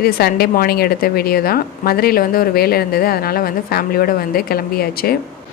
இது Sunday morning எடுத்த video தான். மதுரையில் வந்து ஒரு வேலை இருந்தது, அதனால் வந்து ஃபேமிலியோடு வந்து கிளம்பியாச்சு.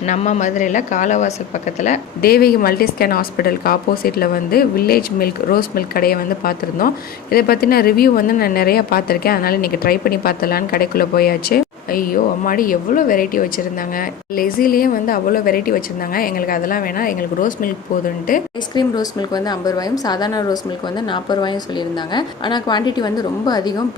நம்ம மதுரையில் காலவாசல் பக்கத்தில் தேவிகி மல்டி ஸ்கேன் ஹாஸ்பிட்டலுக்கு ஆப்போசிட்டில் வந்து வில்லேஜ் மில்க் ரோஸ் மில்க் கடையை வந்து பார்த்துருந்தோம். இதை பற்றின ரிவ்யூ வந்து நான் நிறையா பார்த்துருக்கேன், அதனால் இன்றைக்கி ட்ரை பண்ணி பார்த்தலான்னு கடைக்குள்ளே போயாச்சு. ஐயோ அம்மாடி எவ்வளோ வெரைட்டி வச்சுருந்தாங்க. லெஸிலேயே வந்து அவ்வளோ வெரைட்டி வச்சுருந்தாங்க. எங்களுக்கு அதெல்லாம் வேணாம், எங்களுக்கு ரோஸ் மில்க் போதுன்ட்டு ஐஸ்கிரீம் ரோஸ் மில்க் வந்து 50 ரூபாயும் சாதாரண ரோஸ் மில்க் வந்து 40 ரூபாயும் சொல்லியிருந்தாங்க. ஆனால் குவான்டிட்டி வந்து ரொம்ப அதிகம்,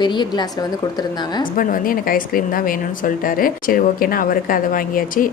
பெரிய கிளாஸில் வந்து கொடுத்துருந்தாங்க. ஹஸ்பண்ட் வந்து எனக்கு ஐஸ்கிரீம் தான் வேணும்னு சொல்லிட்டாரு. சரி ஓகேனா அவருக்கு அதை வாங்கியாச்சு.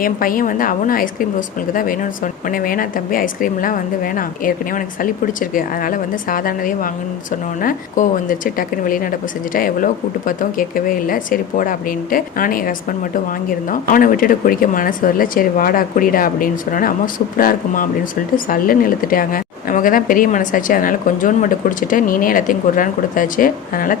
என் பையன் வந்து அவனும் ஐஸ்கிரீம் ரோஸ் மில்க் தான் வேணும்னு சொன்னேன். உடனே வேணாம் தம்பி, ஐஸ்கிரீம்லாம் வந்து வேணாம், ஏற்கனவே உனக்கு சளி பிடிச்சிருக்கு, அதனால் வந்து சாதாரணதையே வாங்கணும்னு சொன்னோன்னே கோவம் வந்துருச்சு. டக்குன்னு வெளிநடப்பு செஞ்சுட்டேன். எவ்வளோ கூட்டு பார்த்தோம், கேட்கவே இல்லை. சரி போடா அப்படின்ட்டு நானே என் ஹஸ்பண்ட் மட்டும் வாங்கியிருந்தோம். அவனை விட்டுட்டு குடிக்க மனசு வரல. சரி வாடா குடிடா அப்படின்னு சொன்னோன்னே அம்மா சூப்பராக இருக்குமா அப்படின்னு சொல்லிட்டு சல்லுன்னு இழுத்துட்டாங்க. நமக்கு தான் பெரிய மனசாச்சு, அதனால் கொஞ்சோன்னு மட்டும் குடிச்சிட்டு நீனே எல்லாத்தையும் குடுறான்னு கொடுத்தாச்சு. அதனால்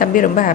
தம்பி ரொம்ப